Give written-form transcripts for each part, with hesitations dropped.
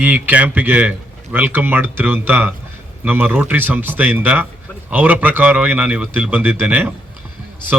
ಈ ಕ್ಯಾಂಪಿಗೆ ವೆಲ್ಕಮ್ ಮಾಡುತ್ತಿರುವಂಥ ನಮ್ಮ ರೋಟ್ರಿ ಸಂಸ್ಥೆಯಿಂದ ಅವರ ಪ್ರಕಾರವಾಗಿ ನಾನು ಇವತ್ತಿಲ್ಲಿ ಬಂದಿದ್ದೇನೆ. ಸೊ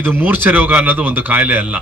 ಇದು ಮೂರ್ಛೆ ರೋಗ ಅನ್ನೋದು ಒಂದು ಕಾಯಿಲೆ ಅಲ್ಲ.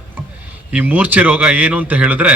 ಈ ಮೂರ್ಛೆ ರೋಗ ಏನು ಅಂತ ಹೇಳಿದ್ರೆ,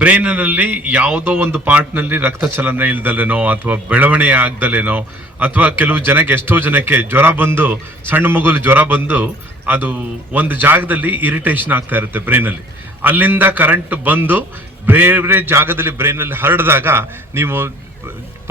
ಬ್ರೈನಲ್ಲಿ ಯಾವುದೋ ಒಂದು ಪಾರ್ಟ್ನಲ್ಲಿ ರಕ್ತ ಚಲನೆ ಇಲ್ದಲೇನೋ ಅಥವಾ ಬೆಳವಣಿಗೆ ಆಗ್ದಲೇನೋ ಅಥವಾ ಕೆಲವು ಜನಕ್ಕೆ, ಎಷ್ಟೋ ಜನಕ್ಕೆ ಜ್ವರ ಬಂದು, ಸಣ್ಣ ಮಗುಲಿ ಜ್ವರ ಬಂದು ಅದು ಒಂದು ಜಾಗದಲ್ಲಿ ಇರಿಟೇಷನ್ ಆಗ್ತಾ ಇರುತ್ತೆ ಬ್ರೈನಲ್ಲಿ. ಅಲ್ಲಿಂದ ಕರೆಂಟ್ ಬಂದು ಬೇರೆ ಜಾಗದಲ್ಲಿ ಬ್ರೈನಲ್ಲಿ ಹರಡಿದಾಗ ನೀವು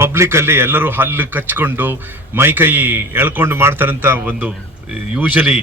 ಪಬ್ಲಿಕ್ಕಲ್ಲಿ ಎಲ್ಲರೂ ಹಲ್ಲು ಕಚ್ಕೊಂಡು ಮೈಕೈ ಎಳ್ಕೊಂಡು ಮಾಡ್ತಾರಂತ ಒಂದು ಯೂಶಲಿ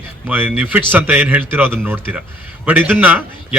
ನೀವು ಫಿಟ್ಸ್ ಅಂತ ಏನು ಹೇಳ್ತೀರೋ ಅದನ್ನು ನೋಡ್ತೀರಾ. ಬಟ್ ಇದನ್ನ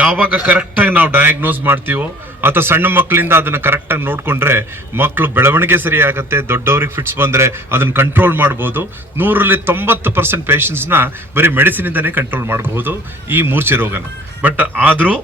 ಯಾವಾಗ ಕರೆಕ್ಟಾಗಿ ನಾವು ಡಯಾಗ್ನೋಸ್ ಮಾಡ್ತೀವೋ ಅಥವಾ ಸಣ್ಣ ಮಕ್ಕಳಿಂದ ಅದನ್ನು ಕರೆಕ್ಟಾಗಿ ನೋಡಿಕೊಂಡ್ರೆ ಮಕ್ಕಳು ಬೆಳವಣಿಗೆ ಸರಿ ಆಗುತ್ತೆ. ದೊಡ್ಡವ್ರಿಗೆ ಫಿಟ್ಸ್ ಬಂದರೆ ಅದನ್ನು ಕಂಟ್ರೋಲ್ ಮಾಡ್ಬೋದು. 100ರಲ್ಲಿ 90% ಪೇಷಂಟ್ಸ್ನ ಬರೀ ಮೆಡಿಸಿನಿಂದನೇ ಕಂಟ್ರೋಲ್ ಮಾಡಬಹುದು ಈ ಮೂರ್ಛೆ ರೋಗನ. ಬಟ್ ಆದರೂ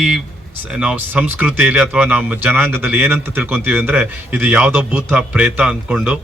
ಈ ನಾವು ಸಂಸ್ಕೃತಿಯಲ್ಲಿ ಅಥವಾ ನಮ್ಮ ಜನಾಂಗದಲ್ಲಿ ಏನಂತ ತಿಳ್ಕೊತೀವಿ ಅಂದರೆ, ಇದು ಯಾವುದೋ ಭೂತ ಪ್ರೇತ ಅಂದ್ಕೊಂಡು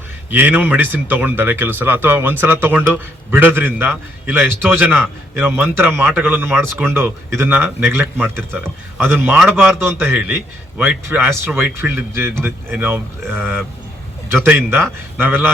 ಏನೋ ಮೆಡಿಸಿನ್ ತೊಗೊಂಡರೆ ಕೆಲವು ಸಲ, ಅಥವಾ ಒಂದ್ಸಲ ತೊಗೊಂಡು ಬಿಡೋದ್ರಿಂದ, ಇಲ್ಲ ಎಷ್ಟೋ ಜನ ಏನೋ ಮಂತ್ರ ಮಾಟಗಳನ್ನು ಮಾಡಿಸ್ಕೊಂಡು ಇದನ್ನು ನೆಗ್ಲೆಕ್ಟ್ ಮಾಡ್ತಿರ್ತಾರೆ. ಅದನ್ನು ಮಾಡಬಾರ್ದು ಅಂತ ಹೇಳಿ ಆಸ್ಟ್ರೋ ವೈಟ್ಫೀಲ್ಡ್ ಏನೋ ಜೊತೆಯಿಂದ ನಾವೆಲ್ಲ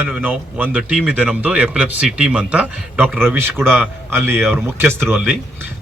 ಒಂದು ಟೀಮ್ ಇದೆ ನಮ್ಮದು, ಎಪಿಲೆಪ್ಸಿ ಟೀಮ್ ಅಂತ. ಡಾಕ್ಟರ್ ರವೀಶ್ ಕೂಡ ಅಲ್ಲಿ ಅವರು ಮುಖ್ಯಸ್ಥರು ಅಲ್ಲಿ.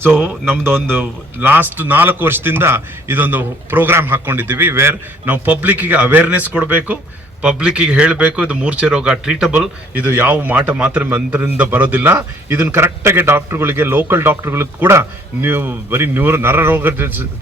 ಸೊ ನಮ್ಮದು ಒಂದು ಲಾಸ್ಟ್ 4 ವರ್ಷದಿಂದ ಇದೊಂದು ಪ್ರೋಗ್ರಾಮ್ ಹಾಕ್ಕೊಂಡಿದ್ದೀವಿ, ವೇರ್ ನಾವು ಪಬ್ಲಿಕ್ಕಿಗೆ ಅವೇರ್ನೆಸ್ ಕೊಡಬೇಕು, ಪಬ್ಲಿಕ್ಕಿಗೆ ಹೇಳಬೇಕು ಇದು ಮೂರ್ಛೆ ರೋಗ ಟ್ರೀಟಬಲ್, ಇದು ಯಾವ ಮಂತ್ರದಿಂದ ಬರೋದಿಲ್ಲ. ಇದನ್ನು ಕರೆಕ್ಟಾಗಿ ಡಾಕ್ಟರ್ಗಳಿಗೆ, ಲೋಕಲ್ ಡಾಕ್ಟರ್ಗಳಿಗೆ ಕೂಡ, ನೀವು ಬರೀ ನರರೋಗ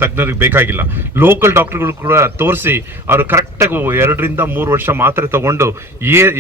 ತಜ್ಞರಿಗೆ ಬೇಕಾಗಿಲ್ಲ, ಲೋಕಲ್ ಡಾಕ್ಟರ್ಗಳು ಕೂಡ ತೋರಿಸಿ ಅವರು ಕರೆಕ್ಟಾಗಿ 2 ರಿಂದ 3 ವರ್ಷ ಮಾತ್ರೆ ತಗೊಂಡು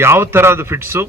ಯಾವ ಥರದ ಫಿಟ್ಸು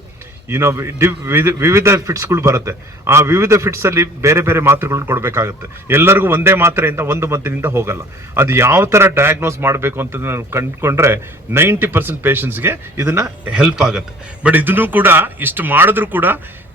ವಿವಿಧ ಫಿಟ್ಸ್ಗಳು ಬರುತ್ತೆ. ಆ ವಿವಿಧ ಫಿಟ್ಸಲ್ಲಿ ಬೇರೆ ಬೇರೆ ಮಾತ್ರೆಗಳನ್ನ ಕೊಡಬೇಕಾಗುತ್ತೆ. ಎಲ್ಲರಿಗೂ ಒಂದೇ ಮಾತ್ರೆಯಿಂದ ಒಂದು ಮದ್ದಿನಿಂದ ಹೋಗಲ್ಲ. ಅದು ಯಾವ ಥರ ಡಯಾಗ್ನೋಸ್ ಮಾಡಬೇಕು ಅಂತ ನಾವು ಕಂಡುಕೊಂಡ್ರೆ 90% ಪೇಷಂಟ್ಸ್ಗೆ ಇದನ್ನ ಹೆಲ್ಪ್ ಆಗುತ್ತೆ. ಬಟ್ ಇದನ್ನು ಕೂಡ ಇಷ್ಟು ಮಾಡಿದ್ರು ಕೂಡ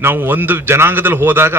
ನಾವು ಒಂದು ಜನಾಂಗದಲ್ಲಿ ಹೋದಾಗ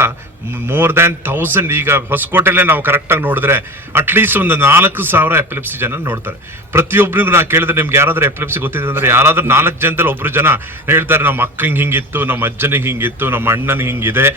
ಮೋರ್ ದ್ಯಾನ್ 1000, ಈಗ ಹೊಸಕೋಟೆಲ್ಲೇ ನಾವು ಕರೆಕ್ಟಾಗಿ ನೋಡಿದ್ರೆ ಅಟ್ಲೀಸ್ಟ್ ಒಂದು 4000 ಎಪಿಲೆಪ್ಸಿ ಜನ ನೋಡ್ತಾರೆ. ಪ್ರತಿಯೊಬ್ಬರಿಗೂ ನಾವು ಕೇಳಿದ್ರೆ ನಿಮ್ಗೆ ಯಾರಾದ್ರೂ ಎಪಿಲೆಪ್ಸಿ ಗೊತ್ತಿದೆ ಅಂದರೆ ಯಾರಾದ್ರೂ 4 ಜನದಲ್ಲಿ ಒಬ್ರು ಜನ ಹೇಳ್ತಾರೆ, ನಮ್ಮ ಅಕ್ಕಂಗೆ ಹಿಂಗಿತ್ತು, ನಮ್ಮ ಅಜ್ಜನಿಗೆ ಹಿಂಗಿತ್ತು, ನಮ್ಮ ಅಣ್ಣನಿಗೆ ಹಿಂಗಿದೆ,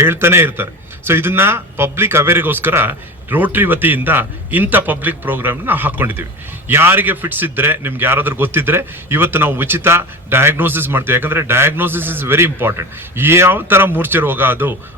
ಹೇಳ್ತಾನೆ ಇರ್ತಾರೆ. ಸೊ ಇದನ್ನ ಪಬ್ಲಿಕ್ ಅವೇರಿಗೋಸ್ಕರ ರೋಟ್ರಿ ವತಿಯಿಂದ ಇಂಥ ಪಬ್ಲಿಕ್ ಪ್ರೋಗ್ರಾಮ್ನ ನಾವು ಹಾಕ್ಕೊಂಡಿದ್ದೀವಿ. ಯಾರಿಗೆ ಫಿಟ್ಸ್ ಇದ್ದರೆ, ನಿಮ್ಗೆ ಯಾರಾದ್ರೂ ಗೊತ್ತಿದ್ರೆ ಇವತ್ತು ನಾವು ಉಚಿತ ಡಯಾಗ್ನೋಸಿಸ್ ಮಾಡ್ತೀವಿ. ಯಾಕಂದರೆ ಡಯಾಗ್ನೋಸಿಸ್ ಇಸ್ ವೆರಿ ಇಂಪಾರ್ಟೆಂಟ್. ಯಾವ ಥರ ಮೂರ್ಛೆ ರೋಗ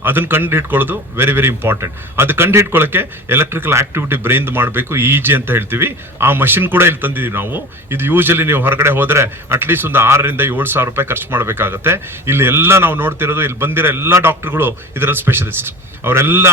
ಅದನ್ನು ಕಂಡು ಹಿಡ್ಕೊಳ್ಳೋದು ವೆರಿ ವೆರಿ ಇಂಪಾರ್ಟೆಂಟ್. ಅದು ಕಂಡು ಹಿಡ್ಕೊಳ್ಳೋಕ್ಕೆ ಎಲೆಕ್ಟ್ರಿಕಲ್ ಆಕ್ಟಿವಿಟಿ ಬ್ರೈನ್ದು ಮಾಡಬೇಕು, EEG ಅಂತ ಹೇಳ್ತೀವಿ. ಆ ಮಷಿನ್ ಕೂಡ ಇಲ್ಲಿ ತಂದಿದ್ದೀವಿ ನಾವು. ಇದು ಯೂಶಲಿ ನೀವು ಹೊರಗಡೆ ಹೋದರೆ ಅಟ್ಲೀಸ್ಟ್ ಒಂದು 6 ರಿಂದ 7 ಸಾವಿರ ರೂಪಾಯಿ ಖರ್ಚು ಮಾಡಬೇಕಾಗತ್ತೆ. ಇಲ್ಲಿ ಎಲ್ಲ ನಾವು ನೋಡ್ತಿರೋದು, ಇಲ್ಲಿ ಬಂದಿರೋ ಎಲ್ಲ ಡಾಕ್ಟರ್ಗಳು ಇದರಲ್ಲಿ ಸ್ಪೆಷಲಿಸ್ಟ್. ಅವರೆಲ್ಲ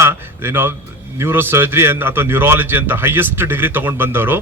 ನ್ಯೂರೋ ಸರ್ಜರಿ ಅಥವಾ ನ್ಯೂರಾಲಜಿ ಅಂತ ಹೈಯೆಸ್ಟ್ ಡಿಗ್ರಿ ತೊಗೊಂಡು ಬಂದವರು.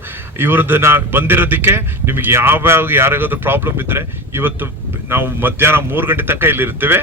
ಇವ್ರದನ್ನ ಬಂದಿರೋದಕ್ಕೆ ನಿಮಗೆ ಯಾರಿಗಾದ್ರೂ ಪ್ರಾಬ್ಲಮ್ ಇದ್ದರೆ ಇವತ್ತು ನಾವು ಮಧ್ಯಾಹ್ನ 3 ಗಂಟೆ ತನಕ ಇಲ್ಲಿ ಇರ್ತೇವೆ.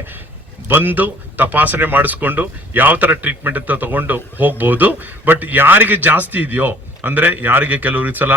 ಬಂದು ತಪಾಸಣೆ ಮಾಡಿಸ್ಕೊಂಡು ಯಾವ ಥರ ಟ್ರೀಟ್ಮೆಂಟ್ ಅಂತ ತೊಗೊಂಡು ಹೋಗ್ಬೋದು. ಬಟ್ ಯಾರಿಗೆ ಜಾಸ್ತಿ ಇದೆಯೋ ಅಂದರೆ, ಯಾರಿಗೆ ಕೆಲವ್ರಿಗೆ ಸಲ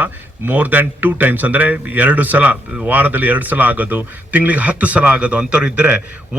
ಮೋರ್ ದ್ಯಾನ್ 2 ಟೈಮ್ಸ್ ಅಂದರೆ 2 ಸಲ, ವಾರದಲ್ಲಿ 2 ಸಲ ಆಗೋದು, ತಿಂಗಳಿಗೆ 10 ಸಲ ಆಗೋದು ಅಂಥವ್ರು ಇದ್ದರೆ,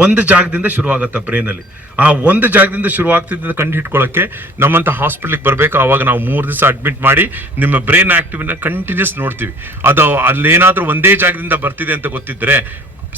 ಒಂದು ಜಾಗದಿಂದ ಶುರುವಾಗುತ್ತೆ ಬ್ರೈನಲ್ಲಿ. ಆ ಒಂದು ಜಾಗದಿಂದ ಶುರುವಾಗ್ತಿದ್ದ ಕಂಡು ಹಿಡ್ಕೊಳ್ಳೋಕ್ಕೆ ನಮ್ಮಂಥ ಹಾಸ್ಪಿಟ್ಲಿಗೆ ಬರಬೇಕು. ಆವಾಗ ನಾವು 3 ದಿವಸ ಅಡ್ಮಿಟ್ ಮಾಡಿ ನಿಮ್ಮ ಬ್ರೈನ್ ಆಕ್ಟಿವ್ನ ಕಂಟಿನ್ಯೂಸ್ ನೋಡ್ತೀವಿ. ಅದು ಅಲ್ಲೇನಾದರೂ ಒಂದೇ ಜಾಗದಿಂದ ಬರ್ತಿದೆ ಅಂತ ಗೊತ್ತಿದ್ದರೆ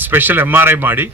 ಸ್ಪೆಷಲ್ MRI ಮಾಡಿ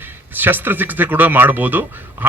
ಶಸ್ತ್ರಚಿಕಿತ್ಸೆ ಕೂಡ ಮಾಡ್ಬೋದು.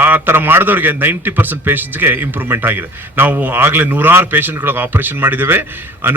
ಆ ಥರ ಮಾಡಿದವ್ರಿಗೆ 90% ಪೇಷಂಟ್ಸ್ಗೆ ಇಂಪ್ರೂವ್ಮೆಂಟ್ ಆಗಿದೆ. ನಾವು ಆಗಲೇ 100 ಪೇಷಂಟ್ಗಳಿಗೆ ಆಪರೇಷನ್ ಮಾಡಿದ್ದೇವೆ.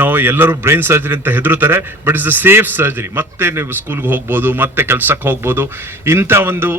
ನಾವು ಎಲ್ಲರೂ ಬ್ರೈನ್ ಸರ್ಜರಿ ಅಂತ ಹೆದರುತ್ತಾರೆ, but it's a safe surgery. ಮತ್ತೆ ನೀವು ಸ್ಕೂಲ್ಗೆ ಹೋಗ್ಬೋದು, ಮತ್ತೆ ಕೆಲಸಕ್ಕೆ ಹೋಗ್ಬೋದು. ಇಂಥ ಒಂದು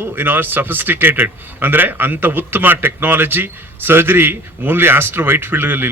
ಸಫಿಸ್ಟಿಕೇಟೆಡ್ ಅಂದರೆ ಅಂಥ ಉತ್ತಮ technology surgery only astro Whitefield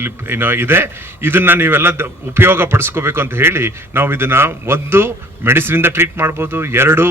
ಇದೆ. ಇದನ್ನು ನೀವೆಲ್ಲ ಉಪಯೋಗ ಪಡಿಸ್ಕೋಬೇಕು ಅಂತ ಹೇಳಿ ನಾವು ಇದನ್ನು 1 ಮೆಡಿಸಿನಿಂದ ಟ್ರೀಟ್ ಮಾಡ್ಬೋದು, 2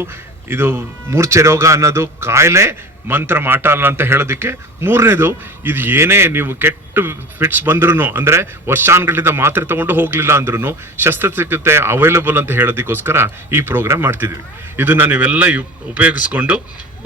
ಇದು ಮೂರ್ಛೆ ರೋಗ ಅನ್ನೋದು ಕಾಯಿಲೆ, ಮಂತ್ರ ಮಾಟ ಅಲ್ಲ ಅಂತ ಹೇಳೋದಕ್ಕೆ, 3ನೇದು ಇದು ಏನೇ ನೀವು ಕೆಟ್ಟ ಫಿಟ್ಸ್ ಬಂದ್ರೂ ಅಂದರೆ ವರ್ಷಾನುಗಟ್ಟಲಿಂದ ಮಾತ್ರೆ ತೊಗೊಂಡು ಹೋಗಲಿಲ್ಲ ಅಂದ್ರೂ ಶಸ್ತ್ರಚಿಕಿತ್ಸೆ ಅವೈಲಬಲ್ ಅಂತ ಹೇಳೋದಕ್ಕೋಸ್ಕರ ಈ ಪ್ರೋಗ್ರಾಮ್ ಮಾಡ್ತಿದ್ವಿ. ಇದನ್ನು ನೀವೆಲ್ಲ ಉಪಯೋಗಿಸ್ಕೊಂಡು,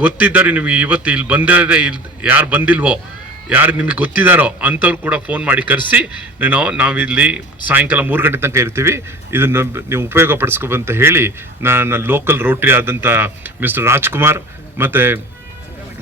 ಗೊತ್ತಿದ್ದರೆ ನಿಮಗೆ ಇವತ್ತು ಇಲ್ಲಿ ಬಂದಿರದೆ, ಇಲ್ಲಿ ಯಾರು ಬಂದಿಲ್ವೋ, ಯಾರು ನಿಮಗೆ ಗೊತ್ತಿದ್ದಾರೋ ಅಂಥವ್ರು ಕೂಡ ಫೋನ್ ಮಾಡಿ ಕರೆಸಿ, ನಾವಿಲ್ಲಿ ಸಾಯಂಕಾಲ 3 ಗಂಟೆ ತನಕ ಇರ್ತೀವಿ, ಇದನ್ನು ನೀವು ಉಪಯೋಗ ಪಡಿಸ್ಕೋಬಂತ ಹೇಳಿ ನಾನು ಲೋಕಲ್ ರೋಟ್ರಿ ಆದಂಥ ಮಿಸ್ಟರ್ ರಾಜ್ಕುಮಾರ್ ಮತ್ತು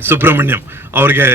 ಸುಬ್ರಹ್ಮಣ್ಯಂ ಅವ್ರಿಗೆ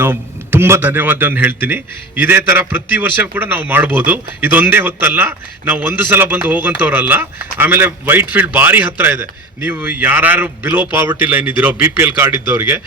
ನಾವು ತುಂಬ ಧನ್ಯವಾದವನ್ನು ಹೇಳ್ತೀನಿ. ಇದೇ ಥರ ಪ್ರತಿ ವರ್ಷ ಕೂಡ ನಾವು ಮಾಡ್ಬೋದು. ಇದೊಂದೇ ಹೊತ್ತಲ್ಲ, ನಾವು 1 ಸಲ ಬಂದು ಹೋಗೋಂಥವ್ರಲ್ಲ. ಆಮೇಲೆ ವೈಟ್ಫೀಲ್ಡ್ ಭಾರಿ ಹತ್ತಿರ ಇದೆ. ನೀವು ಯಾರು ಬಿಲೋ ಪಾವರ್ಟಿ ಲೈನ್ ಇದ್ದೀರೋ, BPL ಕಾರ್ಡ್ ಇದ್ದವ್ರಿಗೆ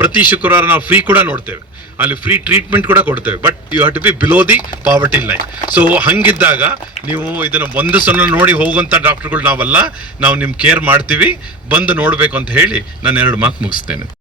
ಪ್ರತಿ ಶುಕ್ರವಾರ ನಾವು ಫ್ರೀ ಕೂಡ ನೋಡ್ತೇವೆ. ಅಲ್ಲಿ ಫ್ರೀ ಟ್ರೀಟ್ಮೆಂಟ್ ಕೂಡ ಕೊಡ್ತೇವೆ. But you have to be below the poverty line. So ಹಂಗಿದ್ದಾಗ ನೀವು ಇದನ್ನು ಒಂದು ಸಲ ನೋಡಿ ಹೋಗುವಂಥ ಡಾಕ್ಟರ್ಗಳು ನಾವಲ್ಲ, ನಾವು ನಿಮ್ಮ ಕೇರ್ ಮಾಡ್ತೀವಿ, ಬಂದು ನೋಡಬೇಕು ಅಂತ ಹೇಳಿ ನಾನು 2 ಮಾತು ಮುಗಿಸ್ತೇನೆ.